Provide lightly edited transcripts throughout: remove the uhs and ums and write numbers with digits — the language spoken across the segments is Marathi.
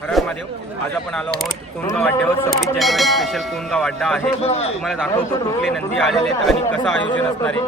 हर हर महादेव. आज आपण आलो आहोत कोणगाव अड्ड्यावर. 26 जानेवारी स्पेशल कोणगाव अड्डा आहे. तुम्हाला दाखवतो कुठले नंदी आलेले आहेत आणि कसं आयोजन असणार आहे,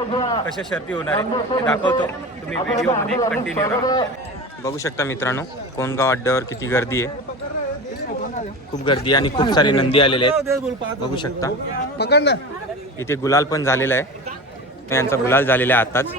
कशा शर्ती होणार आहे ते दाखवतो. तुम्ही व्हिडिओमध्ये कंटिन्यू राहा. बघू शकता मित्रांनो, कोणगाव अड्ड्यावर किती गर्दी आहे. खूप गर्दी आणि खूप सारे नंदी आलेले आहेत. बघू शकता इथे गुलाल पण झालेला आहे. यांचा गुलाल झालेला आहे आताच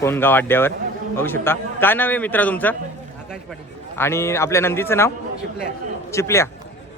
कोणगाव अड्ड्यावर. बघू शकता. काय नाव आहे मित्रा तुमचं? आकाश पाटील. आणि आपल्या नंदीचं नाव? चिपल्या. चिपल्या.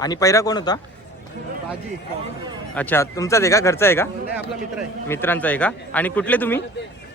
आणि पैरा कोण होता? बाजी. अच्छा, तुमचाच आहे का? घरचा आहे का? नाही, आपला मित्र आहे. मित्रांचा आहे का? आणि कुठले तुम्ही?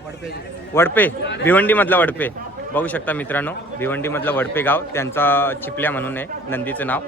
वडपे. वडपे, भिवंडीमधला वडपे. बघू शकता मित्रांनो, भिवंडीमधला वडपे गाव. त्यांचा चिपल्या म्हणून आहे नंदीचं नाव.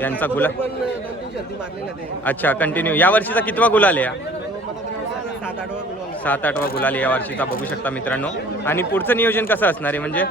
यांचा गुलाल. अच्छा, कंटिन्यू. या वर्षीचा कितवा गुलाल आहे? 7-8वा गुलाल या वर्षीचा. बघू शकता मित्रांनो. आणि पुढचं नियोजन कसं असणार आहे म्हणजे?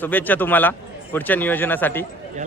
शुभेच्छा तुम्हाला पुढच्या नियोजनासाठी.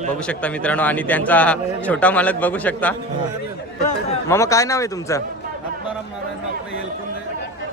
बघू शकता मित्रांनो. आणि त्यांचा छोटा मालक बघू शकता. मामा काय नाव आहे तुमचं? आत्माराम नारायण बापरे येलकुंदे.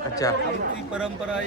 अच्छा, आमची परंपरा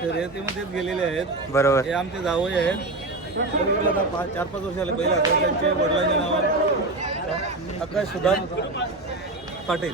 शर्यतीमध्येच गेलेली आहेत. बरोबर. हे आमचे जावई आहेत. 4-5 वर्षाला पहिला त्यांचे वडिलांचे नाव आकाश सुधाम पाटील.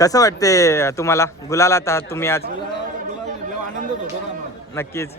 कसं वाटते तुम्हाला गुलालात आहात तुम्ही आज? आनंदच होतो ना आम्हाला. नक्कीच.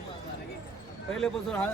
पहिल्यापासून हा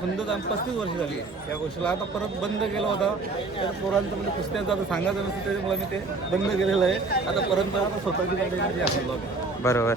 छंदच आम्ही 35 वर्ष झाली या गोष्टीला. आता परत बंद केला होता. तर पोरांचं म्हणजे कुस्त्यांचं आता सांगायचं नसतं, त्याच्यामुळे मी ते बंद केलेलं आहे. आता परंपरा आता स्वतःची गाडी आणलो. बरोबर.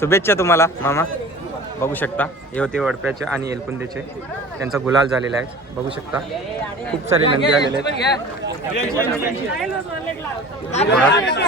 शुभेच्छा तुम्हाला मामा. बघू शकता हे होते वडप्याचे आणि एलकुंदेचे. त्यांचा गुलाल झालेला आहे. बघू शकता खूप सारे नंदी आलेले आहेत.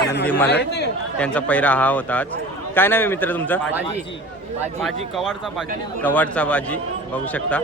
नंदी मालक त्यांचा पैरा हा होता आज. काय नाव आहे मित्र तुमचं? बाजी. कवाडचा बाजी. कवाडचा बाजी. बघू शकता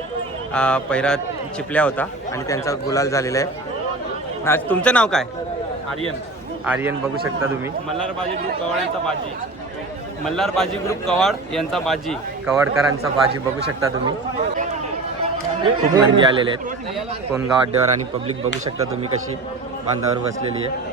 पैरा चिपल्या होता आणि त्यांचा गुलाल झालेला आहे. आज तुमचं नाव काय? आर्यन. आर्यन. बघू शकता तुम्ही. मल्हार बाजी ग्रुप कवाड यांचा बाजी. मल्हार बाजी ग्रुप कवाड यांचा बाजी. कवाडकरांचा बाजी. बघू शकता तुम्ही. खूप नंदी आलेले आहेत कोणगाव अड्ड्यावर. आणि पब्लिक बघू शकता तुम्ही कशी बांधावर बसलेली आहे.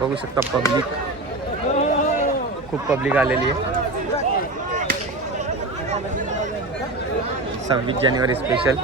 बघू शकता पब्लिक, खूप पब्लिक आलेली आहे. 26 जानेवारी स्पेशल.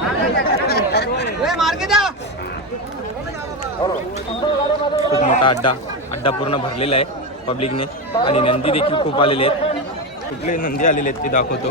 खूप मोठा अड्डा पूर्ण भरलेला आहे पब्लिकने. आणि नंदी देखील खूप आलेले आहेत. कुठले नंदी आलेले आहेत ते दाखवतो.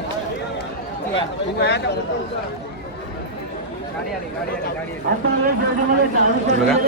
बघा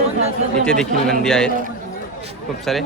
इथे देखील नंदी आहेत खूप सारे.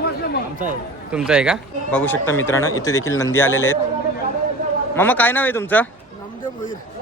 तुमचं आहे का? बघू शकता मित्रांनो, इथे देखील नंदी आलेले आहेत. मामा काय नाव आहे तुमचं?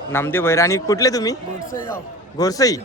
नामदेव भैर. आणि कुठले तुम्ही? घोरसई.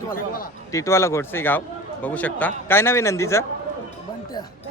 टिटवाला घोरसई गाव. बघू शकता. काय नाव आहे नंदीचं?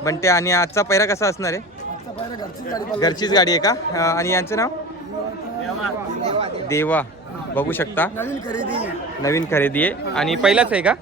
बंट्या. आणि आजचा पैरा कसा असणार आहे? घरचीच गाडी आहे का? आणि यांचं नाव? देवा. बघू शकता नवीन खरेदी आहे. आणि पहिलाच आहे का?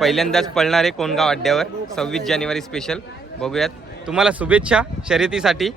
पहिल्यांदाच पळणार आहे कोणगाव अड्ड्यावर 26 जानेवारी स्पेशल. बघूयात. तुम्हाला शुभेच्छा शर्यतीसाठी.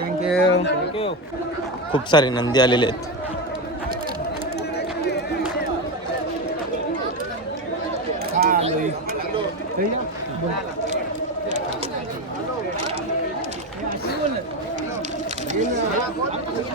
थँक्यू. खूप सारे नंदी आलेले आहेत.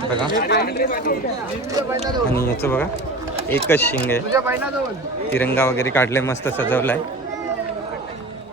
बघा. आणि याचं बघा एकच शिंग आहे. तिरंगा वगैरे काढलाय, मस्त सजवलाय.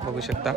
बघू शकता.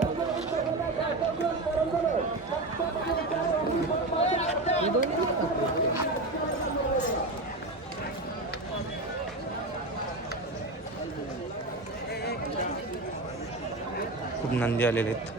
खूप नंदी आलेले आहेत.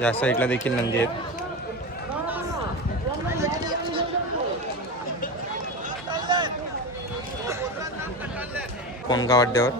या साईडला देखील नंदी आहेत. कोणगाव अड्ड्यावर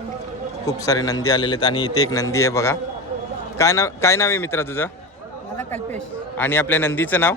खूप सारे नंदी आलेले आहेत. आणि इथे एक नंदी आहे बघा. काय नाव आहे मित्रा तुझं? कल्पेश. आणि आपल्या नंदीचं नाव?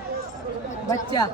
बच्चा.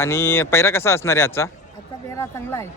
आणि पैरा कसा असणार आहे आजचा? आजचा पेरा चांगला आहे.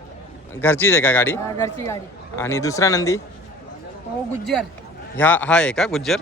घरचीच आहे का गाडी? घरची गाडी. आणि दुसरा नंदी? तो गुज्जर. हा आहे का गुज्जर?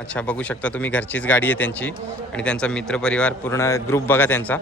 अच्छा, बघू शकता तुम्ही घरचीच गाडी आहे त्यांची आणि त्यांचा मित्रपरिवार पूर्ण ग्रुप बघा त्यांचा,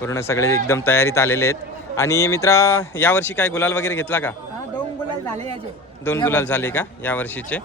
पूर्ण सगळे एकदम तयारीत आलेले आहेत. आणि मित्रा यावर्षी काय गुलाल वगैरे घेतला का? 2 गुलाल झाले याचे. 2 गुलाल झाले का या वर्षीचे?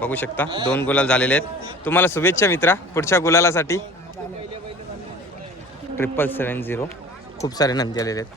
बघू शकता 2 गुलाल झालेले आहेत. तुम्हाला शुभेच्छा मित्रा पुढच्या गुलालासाठी. 770 खूप सारे नंदी आलेले आहेत,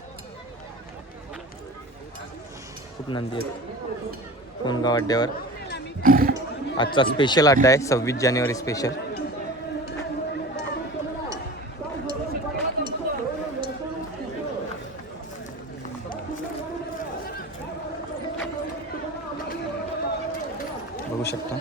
खूप नंदी आहेत कोणगाव अड्ड्यावर. आजचा स्पेशल अड्डा आहे, 26 जानेवारी स्पेशल. बघू शकता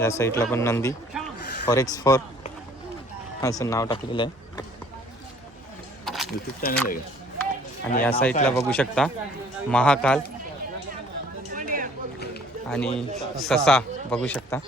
या साईडला पण नंदी फॉर असं नाव टाकलेलं आहे. यूट्यूब चॅनल आहे का? आणि या साईडला बघू शकता महाकाल आणि ससा बघू शकता,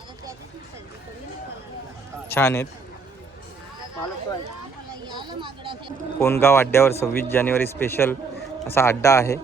छान आहेत. कोणगाव अड्ड्यावर 26 जानेवारी स्पेशल असा अड्डा आहे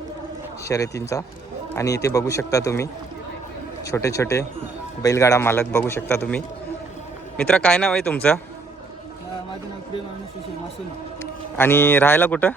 शर्यतींचा. आणि इथे बघू शकता तुम्ही छोटे छोटे बैलगाडा मालक बघू शकता तुम्ही. मित्रा काय नाव आहे तुमचं? माझं नाव प्रेम सुशील मासोनी. आणि राहायला कुठं?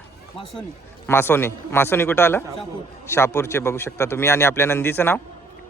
मासोनी मासोनी कुठं आलं? शापूर. शापूरचे बघू शकता तुम्ही. आणि आपल्या नंदीचं नाव?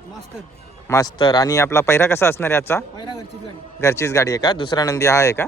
मास्टर. मास्तर. आणि आपला पहिरा कसा असणार आहे आजचा? पहिला घरचीच गाडी. घरचीच गाडी आहे का? दुसरा नंदी हा आहे का?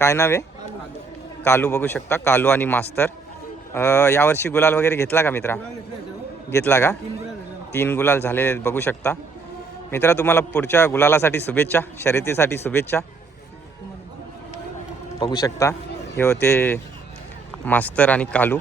काय नाव आहे? कालू बघू शकता, कालू आणि मास्तर. यावर्षी गुलाल वगैरे घेतला का मित्रा? घेतला का? 3 गुलाल झालेले आहेत बघू शकता. मित्रा तुम्हाला पुढच्या गुलालासाठी शुभेच्छा, शर्यतीसाठी शुभेच्छा. बघू शकता हे होते मास्तर आणि कालू.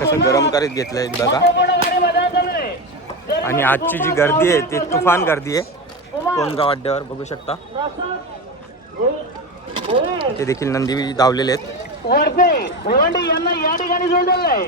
कसं गरम करीत घेतलं आहे बघा. आणि आजची जी गर्दी आहे ती तुफान गर्दी आहे कोणगाव अड्ड्यावर बघू शकता. ते देखील नंदी धावलेले आहेत. यांना या ठिकाणी जोडलेलं आहे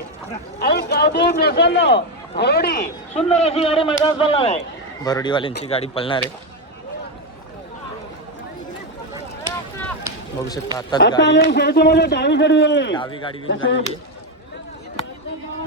आणि गावदेव मिळताना बरोडी सुंदर अशी गाडी मैदानात चालणार आहे. बरोडीवाल्यांची गाडी पळणार आहे बघू शकता. आताच गाडी डावी गाडी विन झालेली आहे.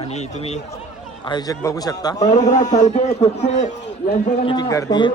आणि तुम्ही आयोजक बघू शकता किती गर्दी आहे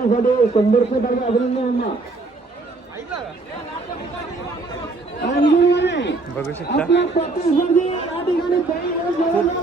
बघू शकता.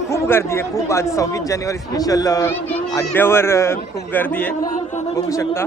खूप गर्दी आहे, खूप. आज 26 जानेवारी स्पेशल अड्ड्यावर खूप गर्दी आहे बघू शकता.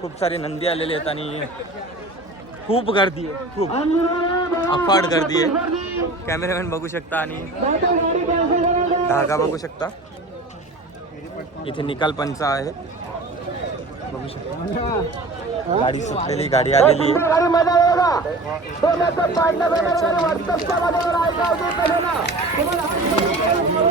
खूप सारे नंदी आलेले आहेत आणि खूप गर्दी आहे, खूप अफाट गर्दी आहे. कॅमेरामॅन बघू शकता आणि धागा बघू शकता. इथे निकाल पंच आहे बघू शकता. गाडी सुटलेली, गाडी आलेली आहे.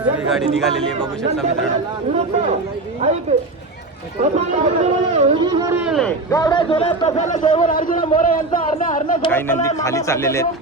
उजवी गाडी निघालेली आहे बघू शकता मित्रांनो. काही नंदी खाली चाललेले आहेत.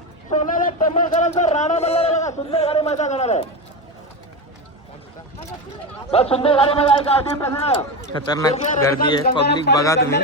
खतरनाक गर्दी आहे, पब्लिक बघा तुम्ही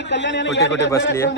कुठे कुठे बसली आहे.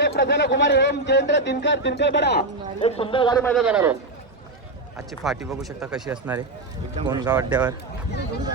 आजची फाटी बघू शकता कशी असणार आहे कोणगाव अड्ड्यावर.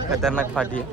खतरनाक फाटी आहे,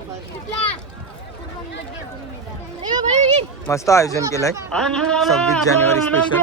मस्त आयोजन केलंय 26 जानेवारी स्पेशल.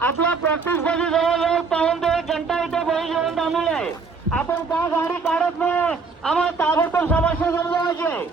आपला प्रॅक्टिस साठी जवळजवळ पाऊण ते 1 घंटा इथे बळी घेऊन थांबलेला आहे. आपण का गाडी काढत नाही, आम्हाला ताबडतोब समस्या समजावायची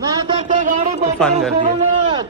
नाही तर ते गाडी तुफान गर्दी आहे.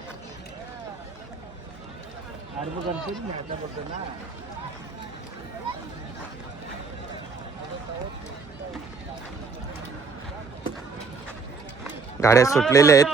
गाड्या सुटलेल्या आहेत,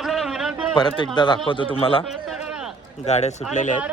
परत एकदा दाखवतो तुम्हाला. गाड्या सुटलेल्या आहेत.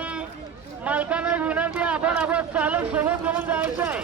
मालकांना विनंती, आपण चालक सोबत घेऊन जायचं आहे.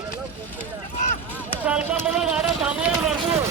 चालकामध्ये गाड्या थांबल्या भरपूर.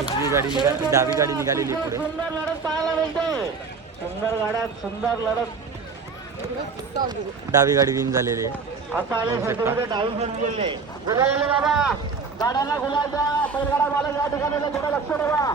उजवी गाडी डावी गाडी निघालेली पुढे. सुंदर लढत पाहायला मिळते. सुंदर गाड्यात सुंदर लढत. डावी गाडी विन झालेली आहे. आता आले सध्या डावी बनलेले गुलाले बाबा, गाड्यांना गुलाल द्या. बैलगाडा मालक या ठिकाणी थोडं लक्ष ठेवा.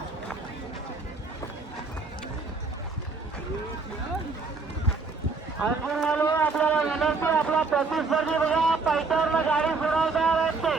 अंजनवालो आपल्याला विनंती, आपला प्रतिस्पर्धी बघा पायथ्यावरनं गाडी सोडवता आहेत ते.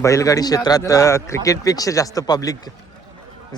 बैलगाडी क्षेत्रात क्रिकेटपेक्षा जास्त पब्लिक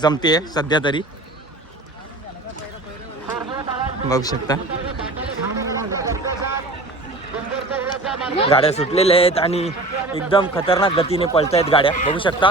जमते सध्या तरी, बघू शकता. गाड्या सुटलेल्या आहेत आणि एकदम खतरनाक गतीने पळतायत गाड्या, बघू शकता.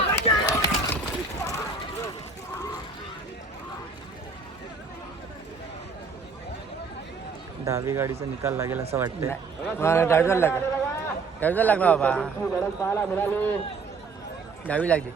डावी गाडीचा निकाल लागेल असं वाटतंय. डावी लागला बाबा, डावी लागली.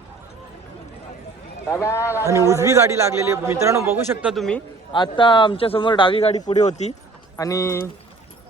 आणि उजवी गाडी लागलेली आहे मित्रांनो, बघू शकता तुम्ही. आता आमच्या समोर डावी गाडी पुढे होती आणि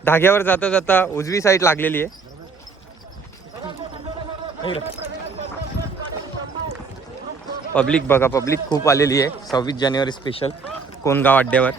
धाग्यावर जाता जाता उजवी साईड लागलेली आहे. पब्लिक बघा, पब्लिक खूप आलेली आहे 26 जानेवारी स्पेशल कोणगाव अड्ड्यावर.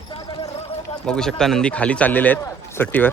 बघू शकता नंदी खाली चाललेले आहेत सुट्टीवर.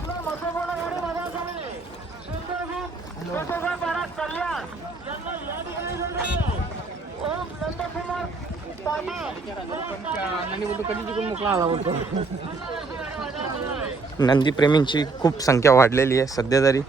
नंदी प्रेमींची खूप संख्या वाढलेली आहे सध्या तरी.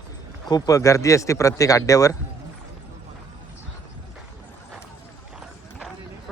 खूप गर्दी असते प्रत्येक अड्ड्यावर,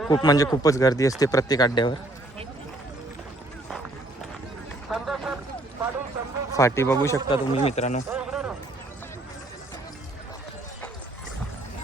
खूप म्हणजे खूपच गर्दी असते प्रत्येक अड्ड्यावर. फाटी बघू शकता तुम्ही मित्रांनो,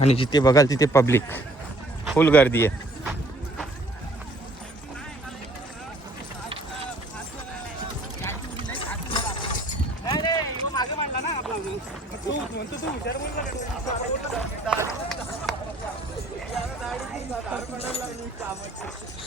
आणि जिथे बघाल तिथे पब्लिक फुल गर्दी आहे.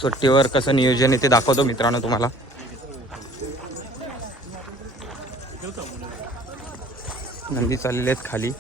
सुट्टीवर कसं नियोजन आहे ते दाखवतो मित्रांनो तुम्हाला. नंदी चाललेले आहेत खाली.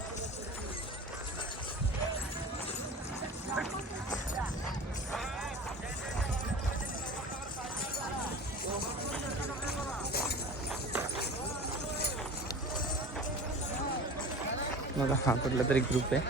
बघा हा कुठला तरी ग्रुप आहे,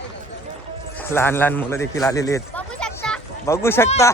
लहान लहान मुलं देखील आलेली आहेत, बघू शकता.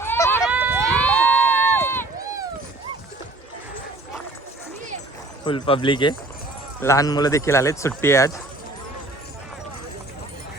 फुल पब्लिक आहे, लहान मुलं देखील आलेत, सुट्टी आहे आज.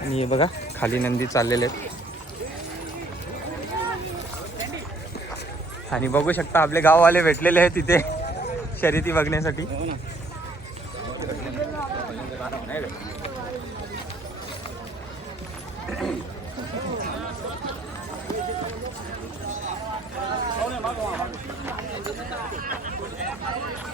आणि हे बघा खाली नंदी चाललेले आहेत. आणि बघू शकता आपले गाववाले भेटलेले आहेत तिथे शर्यती बघण्यासाठी.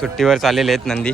सुट्टीवर चाललेले आहेत नंदी.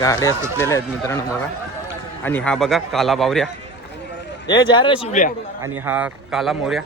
गाड्या सुटलेल्या आहेत मित्रांनो बघा. आणि हा बघा काला बावऱ्या, आणि हा काला मोऱ्या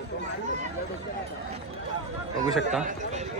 बघू शकता.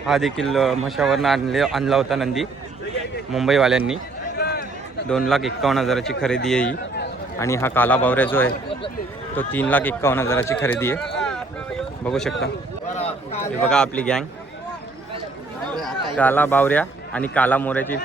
हा देखील म्हशावरनं आणला होता नंदी मुंबईवाल्यांनी. 2,51,000ची खरेदी आहे ही. आणि हा काला बावऱ्या जो आहे तो 3,51,000ची खरेदी आहे, बघू शकता. हे बघा आपली गँग काला बावऱ्या आणि काला मोऱ्याची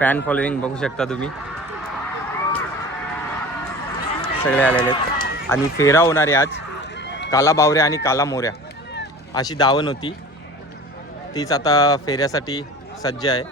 फॅन फॉलोईंग बघू शकता तुम्ही. सगळे आलेले आहेत. आणि फेरा होणार आहे आज काला बावऱ्या आणि काला मोऱ्या अशी दावण होती, तीच आता फेऱ्यासाठी सज्ज आहे,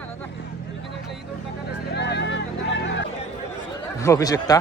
बघू शकता.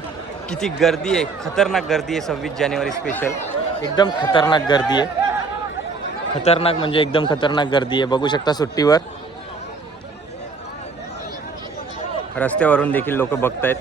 किती गर्दी आहे, खतरनाक गर्दी आहे 26 जानेवारी स्पेशल. एकदम खतरनाक गर्दी आहे, खतरनाक म्हणजे एकदम खतरनाक गर्दी आहे, बघू शकता. सुट्टीवर रस्त्यावरून देखील लोक बघतायत.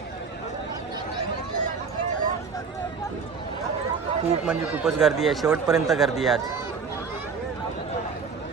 खूप म्हणजे खूपच गर्दी आहे, शेवटपर्यंत गर्दी आहे आज.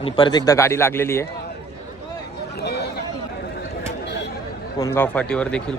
आणि परत एकदा गाडी लागलेली आहे कोणगाव फाटीवर देखील.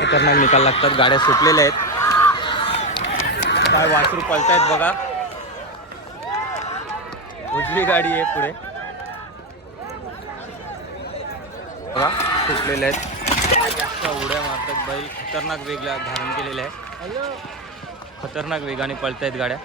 खतरनाक निकाल लागतात, गाड्या सुटलेल्या आहेत. काय वासरू पळतायत बघा. उजवी गाडी आहे पुढे बघा, सुटलेल्या आहेत. उड्या मारतात बैल, खतरनाक वेग धारण केलेला आहे. खतरनाक वेगाने पळतायत गाड्या.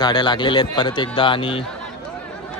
गाड्या लागलेल्या आहेत परत एकदा. आणि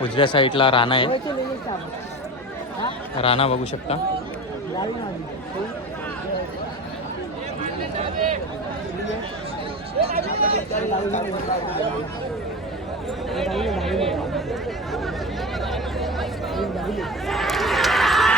उजव्या साईडला राणा आहे, राणा बघू शकता.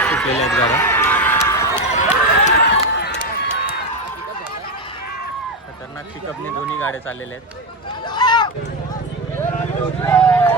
सुटलेल्या आहेत गाड्या. खतरनाक पिकअपने दोन्ही गाड्या चाललेल्या आहेत.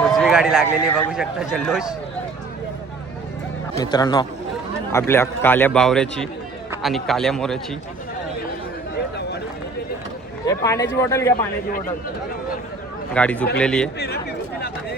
उजवी गाडी लागलेली आहे, बघू शकता जल्लोष. मित्रांनो, आपल्या काल्या बावऱ्याची आणि काल्या मोऱ्याची पाण्याची बॉटल घ्या, पाण्याची बॉटल. गाडी झुपलेली आहे.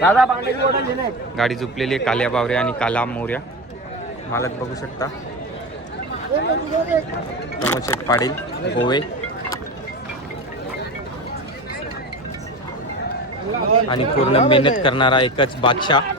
दादा पाण्याची बॉटल घेणे. गाडी झुपलेली आहे काल्या बावऱ्या आणि काला मोऱ्या. मालक बघू शकता प्रमोद शेठ पाटील गोवे आणि पूर्ण मेहनत करणारा एकच बादशाह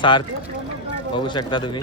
सार्थ बघू शकता तुम्ही.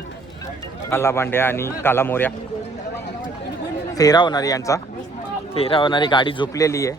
काला बांड्या आणि काला मोऱ्या. फेरा होणारी यांचा, फेरा होणारी गाडी झोपलेली आहे.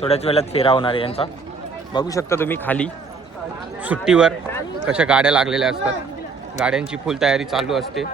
थोड्याच वेळात फेरा होणार आहे यांचा. बघू शकता तुम्ही खाली सुट्टीवर कशा गाड्या लागलेल्या असतात. गाड्यांची फुल तयारी चालू असते.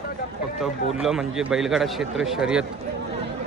फक्त बोललं म्हणजे बैलगाडा क्षेत्र शर्यत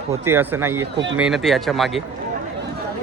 होते असं नाही आहे. खूप मेहनत आहे याच्या मागे,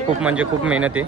खूप म्हणजे खूप मेहनत आहे.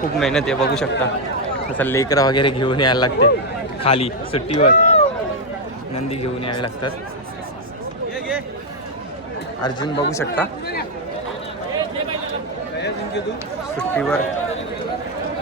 खूप मेहनत आहे बघू शकता. तसं लेकरं वगैरे घेऊन यायला लागते खाली सुट्टीवर. नंदी घेऊन यावे लागतात. अर्जुन बघू शकता सुट्टीवर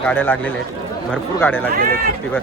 गाड्या लागलेल्या आहेत. भरपूर गाड्या लागलेल्या आहेत सुट्टीवर.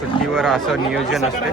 सुट्टीवर असं नियोजन असते.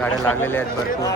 गाड्या लागलेल्या आहेत भरपूर.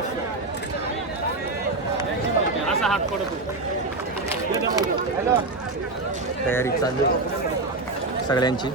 तयारी चालू आहे सगळ्यांची.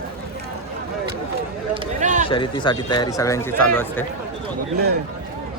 शर्यतीसाठी तयारी सगळ्यांची चालू असते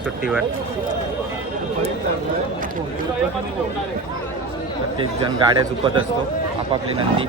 सुट्टीवर. प्रत्येक जण गाड्या झुपत असतो आपापली नंदी.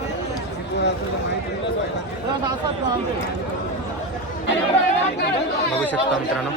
बघू शकता मित्रांनो,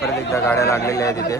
परत एकदा गाड्या लागलेल्या आहेत तिथे.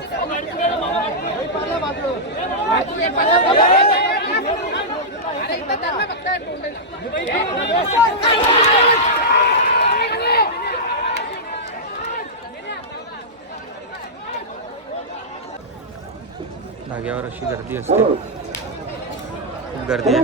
धाग्यावर अशी गर्दी असते, खूप गर्दी आहे.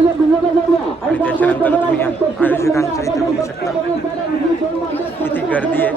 आणि त्याच्यानंतर तुम्ही आयोजकांच्या इथे बघू शकता किती गर्दी आहे.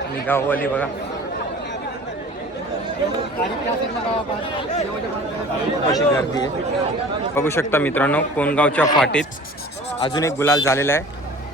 आणि गाववाली बघा कशी गर्दी आहे. बघू शकता मित्रांनो, कोणगावच्या फाटीत अजून एक गुलाल झालेला आहे.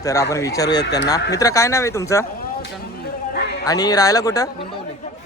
तर आपण विचारूयात त्यांना. मित्र, काय नाव आहे तुमचं आणि राहायला कुठं?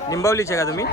निंबवलीचे का तुम्ही?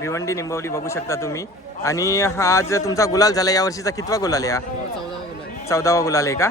भिवंडी निंबवली बघू शकता तुम्ही. आणि हा आज तुमचा गुलाल झाला, या वर्षीचा कितवा गुलाल आहे हा? 14वा गुलाल आहे का?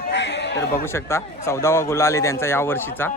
तर बघू शकता 14वा गुलाल आहे त्यांचा या वर्षीचा.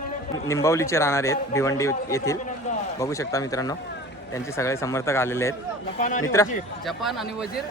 निंबवलीचे राहणार आहेत भिवंडी येथील. बघू शकता मित्रांनो, त्यांचे सगळे समर्थक आलेले आहेत. मित्र, जपान आणि वजीर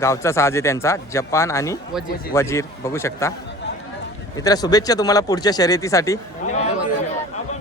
गावचा साज आहे त्यांचा, जपान आणि वजीर बघू शकता. मित्र, शुभेच्छा तुम्हाला पुढच्या शर्यतीसाठी.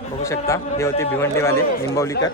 बघू शकता हे होते भिवंडीवाले निंबवलीकर.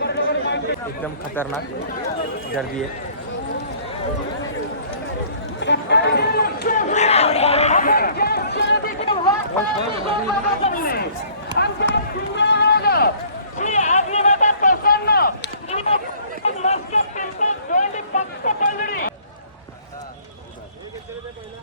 एकदम खतरनाक गर्दी आहे.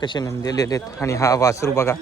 कसे नंदी आलेले आहेत. आणि हा वासरू बघा,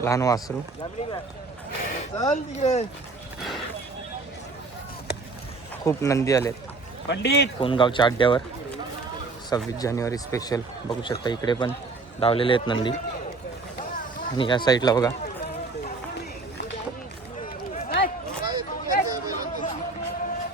लहान वासरू. खूप नंदी आलेत कोणगावच्या अड्ड्यावर. 26 जानेवारी स्पेशल बघू शकता. इकडे पण धावलेले आहेत नंदी. आणि या साईडला बघा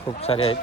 खूप सारे आहेत.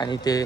आणि ते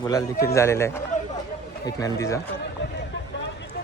गुलाल देखील झालेला आहे एक नंदीचा.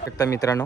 फक्त मित्रांनो,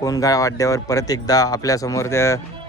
कोणगाव अड्ड्यावर परत एकदा आपल्यासमोर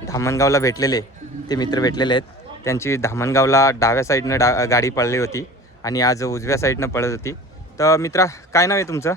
धामणगावला भेटलेले ते मित्र भेटलेले आहेत. त्यांची धामणगावला डाव्या साईडनं गाडी पळली होती आणि आज उजव्या साईडनं पळत होती. तर मित्रा, काय नाव आहे तुमचं?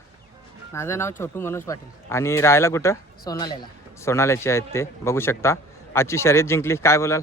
माझं नाव छोटू मनोज पाटील. आणि राहायला कुठं? सोनाल्याला. सोनाल्याचे आहेत ते बघू शकता. आजची शर्यत जिंकली, काय बोलाल?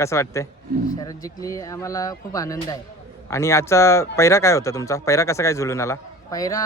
कसं वाटतंय? शरद जिंकली आम्हाला खूप आनंद आहे. आणि आजचा पैरा काय होता तुमचा? पैरा कसा काय जुळून आला? पहिला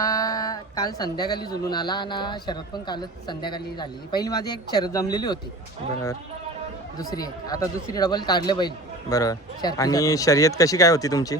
काल संध्याकाळी जुलून आला आणि शरद पण कालच संध्याकाळी झालेली. पहिली माझी एक शरद जमलेली होती, बरोबर दुसरी एक, आता दुसरी डबल काढले बैल. बरोबर. शर्ती आणि शर्यत कशी काय होती तुमची?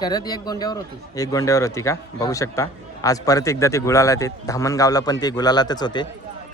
शरद एक गोंड्यावर होती. एक गोंड्यावर होती का? बघू शकता आज परत एकदा ते गुलालात आहेत. धामणगावला पण ते गुलालातच होते.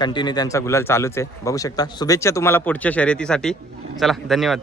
कंटिन्यू त्यांचा गुलाल चालूच आहे. बघू शकता. शुभेच्छा तुम्हाला पुढच्या शर्यतीसाठी. चला धन्यवाद.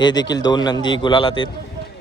हे देखील 2 नंदी गुलालात आहेत.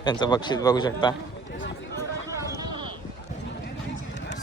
त्यांचं बक्षीस बघू शकता.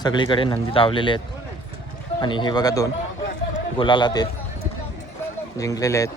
सगळीकडे नंदी धावलेले आहेत आणि हे बघा 2 गुलालात आहेत, जिंकलेले आहेत.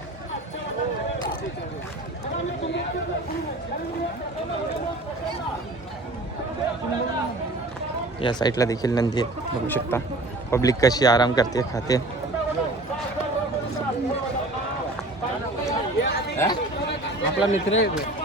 या साईडला देखील नंदी आहेत. बघू शकता पब्लिक कशी आराम करते, खाते. आपला मित्र आहे.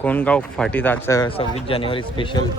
कोणगाव फाटीदाचं 26 जानेवारी स्पेशल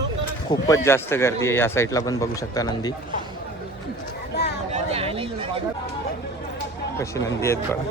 खूपच जास्त गर्दी आहे. या साईडला पण बघू शकता नंदी कशी नंदी आहेत बघा.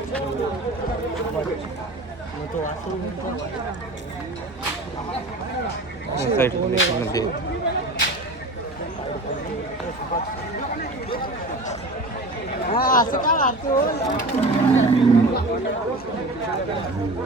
या साईडला देखील नंदी आहेत.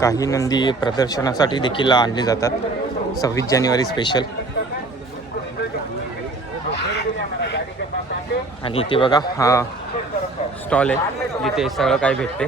काही नंदी प्रदर्शनासाठी देखील आणले जातात 26 जानेवारी स्पेशल. आणि इथे बघा हा स्टॉल आहे जिथे सगळं काय भेटते.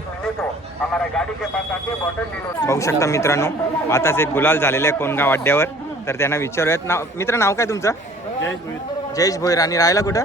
बघू शकता मित्रांनो, आताच एक गुलाल झालेला आहे कोणगाव अड्ड्यावर. तर त्यांना विचारूयात. नाव काय तुमचं? जयेश भोईर. आणि राहायला कुठं?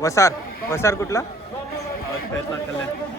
वसार कुठला?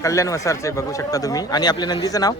कल्याण वसारचे. बघू शकता तुम्ही. आणि आपल्या नंदीचं नाव?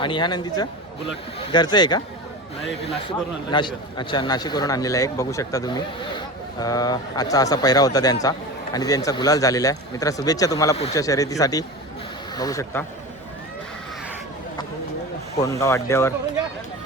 आणि ह्या नंदीचं घरचं आहे का? अच्छा, नाशिकवरून आणलेलं आहे. बघू शकता तुम्ही. आजचा असा पैरा होता त्यांचा आणि त्यांचा गुलाल झालेला आहे. मित्रा शुभेच्छा तुम्हाला पुढच्या शर्यतीसाठी. बघू शकता कोणगाव अड्ड्यावर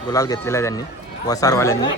गुलाल घेतलेला आहे त्यांनी, वसारवाल्यांनी.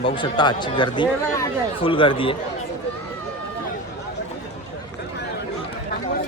बघू शकता आजची गर्दी फुल गर्दी आहे.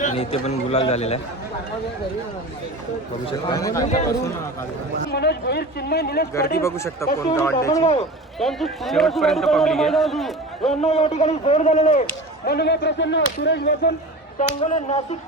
आणि इथे पण गुलाल झालेला आहे. बघू शकता गर्दी. बघू शकता कोणगाव अड्ड्याची शेवटपर्यंत पब्लिक आहे.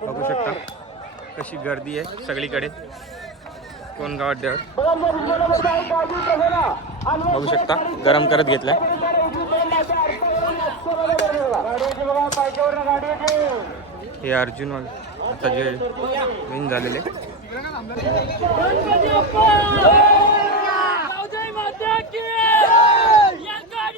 बघू शकता कशी गर्दी आहे सगळीकडे कोणगाव अड्ड्यावर. बघू शकता गरम करत घेतलाय. हे अर्जुन आता जे विन झालेले.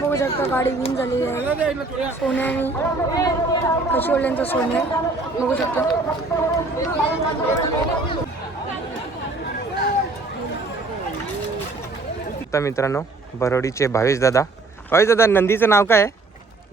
बघू शकता गाडी विन झालेली आहे. सोन्याने कशिवल्यांचा सोन्या बघू शकता. आता मित्रांनो बरोडीचे भावेश दादा नंदीचं नाव काय आहे?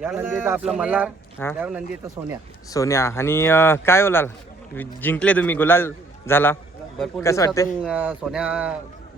या नंदीचा आपला मल्हार, हा? त्या नंदीचा सोन्या. सोन्या. आणि काय बोलाल, जिंकले तुम्ही, गुलाल झाला, भरपूर कसं वाटतंय? दिवसातून सोन्या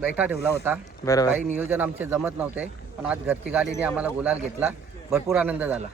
बैठा ठेवला होता. बरोबर. काही नियोजन आमचे जमत नव्हते, पण आज घरची गाडीने आम्हाला गुलाल घेतला. भरपूर आनंद झाला.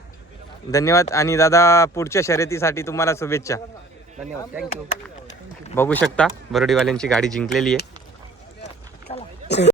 धन्यवाद. आणि दादा पुढच्या शर्यतीसाठी तुम्हाला शुभेच्छा. धन्यवाद. थँक्यू. बघू शकता बरोडीवाल्यांची गाडी जिंकलेली आहे.